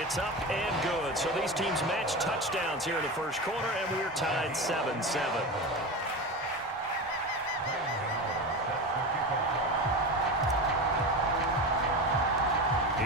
It's up and good. So these teams match touchdowns here in the first quarter, and we're tied 7-7.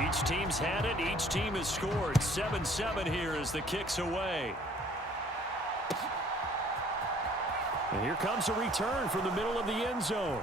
Each team's had it. Each team has scored. 7-7 here as the kick's away. And here comes a return from the middle of the end zone.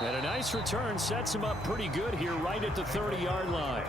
And a nice return sets him up pretty good here right at the 30-yard line.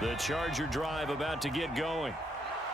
The Charger drive about to get going.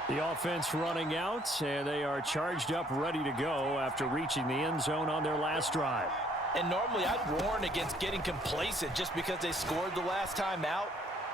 The offense running out, and they are charged up, ready to go after reaching the end zone on their last drive. And normally I'd warn against getting complacent just because they scored the last time out.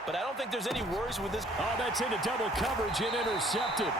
But I don't think there's any worries with this. Oh, that's into double coverage and intercepted.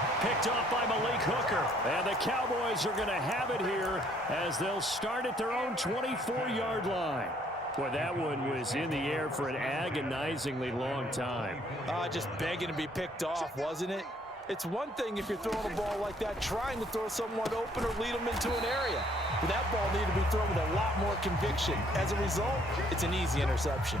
Picked off by Malik Hooker. And the Cowboys are going to have it here as they'll start at their own 24-yard line. Boy, that one was in the air for an agonizingly long time. Just begging to be picked off, wasn't it? It's one thing if you're throwing a ball like that, trying to throw someone open or lead them into an area. But that ball needed to be thrown with a lot more conviction. As a result, it's an easy interception.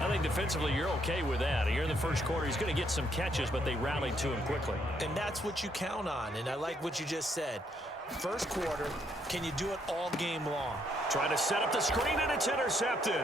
I think defensively you're okay with that. Here in the first quarter, he's going to get some catches, but they rallied to him quickly. And that's what you count on, and I like what you just said. First quarter, can you do it all game long? Trying to set up the screen, and it's intercepted.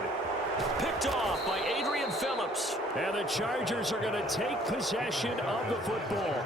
Picked off by Adrian Phillips. And the Chargers are going to take possession of the football.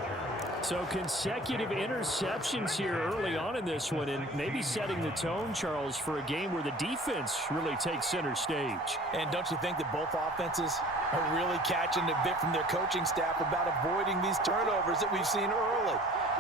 So consecutive interceptions here early on in this one, and maybe setting the tone, Charles, for a game where the defense really takes center stage. And don't you think that both offenses are really catching a bit from their coaching staff about avoiding these turnovers that we've seen early?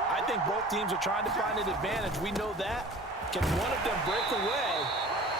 I think both teams are trying to find an advantage. We know that. Can one of them break away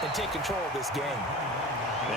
and take control of this game?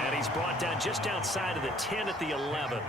And he's brought down just outside of the 10 at the 11.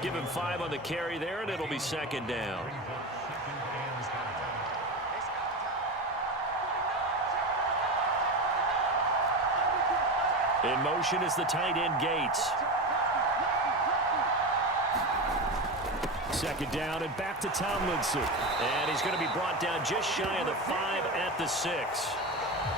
Give him 5 on the carry there, and it'll be second down. In motion is the tight end Gates. Second down and back to Tomlinson. And he's going to be brought down just shy of the 5 at the 6.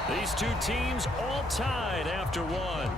These two teams all tied after one.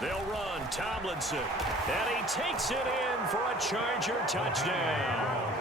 They'll run Tomlinson, and he takes it in for a Charger touchdown.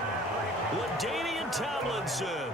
LaDainian Tomlinson,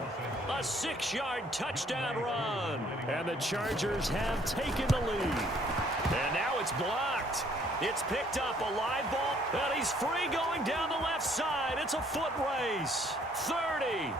a 6-yard touchdown run. And the Chargers have taken the lead. And now it's blocked. It's picked up, a live ball, and he's free going down the left side. It's a foot race. 30,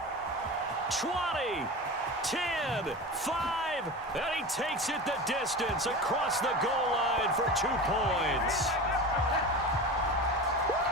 20, 10, 5, and he takes it the distance across the goal line for 2 points.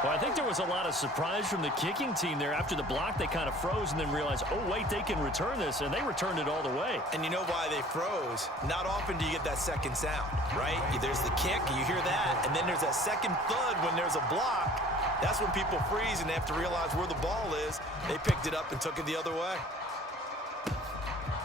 Well, I think there was a lot of surprise from the kicking team there. After the block, they kind of froze and then realized, oh, wait, they can return this, and they returned it all the way. And you know why they froze? Not often do you get that second sound, right? There's the kick, you hear that, and then there's that second thud when there's a block. That's when people freeze and they have to realize where the ball is. They picked it up and took it the other way.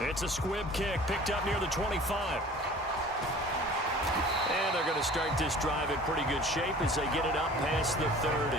It's a squib kick picked up near the 25. And they're going to start this drive in pretty good shape as they get it up past the 30.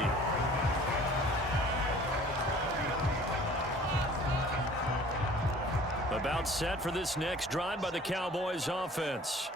About set for this next drive by the Cowboys offense.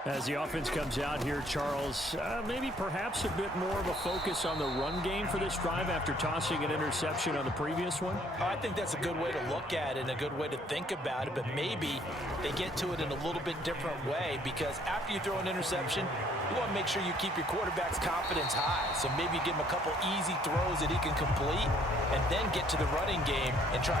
As the offense comes out here, Charles, maybe perhaps a bit more of a focus on the run game for this drive after tossing an interception on the previous one? I think that's a good way to look at it and a good way to think about it, but maybe they get to it in a little bit different way, because after you throw an interception, you want to make sure you keep your quarterback's confidence high. So maybe give him a couple easy throws that he can complete and then get to the running game and try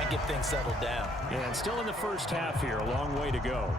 and get things settled down. Yeah, and still in the first half here, a long way to go.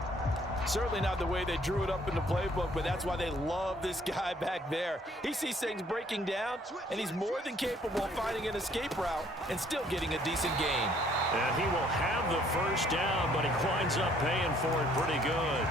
Certainly not the way they drew it up in the playbook, but that's why they love this guy back there. He sees things breaking down, and he's more than capable of finding an escape route and still getting a decent gain. And he will have the first down, but he winds up paying for it pretty good.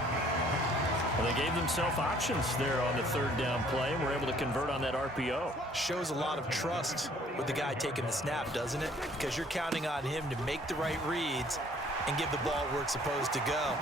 Well, they gave themselves options there on the third down play and were able to convert on that RPO. Shows a lot of trust with the guy taking the snap, doesn't it? Because you're counting on him to make the right reads and give the ball where it's supposed to go.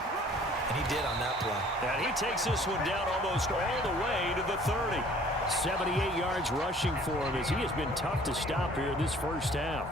And he did on that play. And he takes this one down almost all the way to the 30. 78 yards rushing for him as he has been tough to stop here this first half.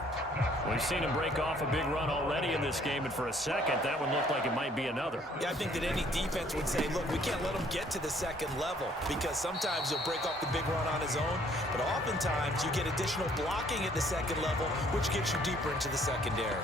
We've seen him break off a big run already in this game, and for a second, that one looked like it might be another. Yeah, I think that any defense would say, look, we can't let him get to the second level because sometimes he'll break off the big run on his own, but oftentimes you get additional blocking at the second level, which gets you deeper into the secondary.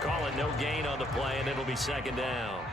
Call it no gain on the play, and it'll be second down.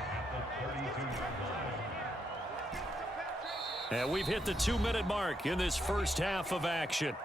And we've hit the 2-minute mark in this first half of action.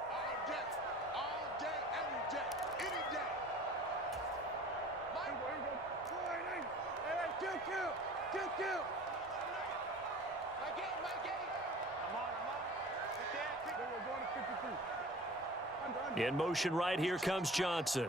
In motion right here comes Johnson.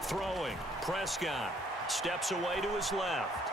Throwing. Prescott steps away to his left.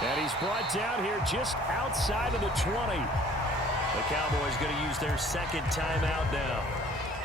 And he's brought down here just outside of the 20. The Cowboys going to use their second timeout now.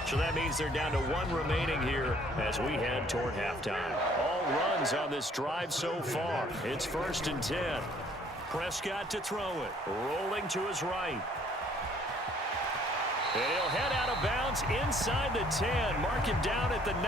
So that means they're down to 1 remaining here as we head toward halftime. All runs on this drive so far. It's 1st and 10. Prescott to throw it. Rolling to his right. And he'll head out of bounds inside the 10. Mark him down at the 9.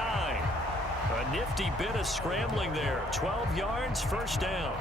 A nifty bit of scrambling there. 12 yards, first down.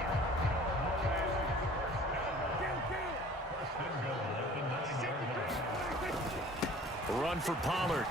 Run for Pollard.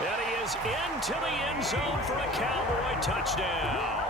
And he is into the end zone for a Cowboy touchdown.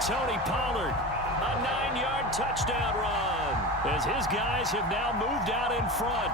Tony Pollard, a 9-yard touchdown run as his guys have now moved out in front.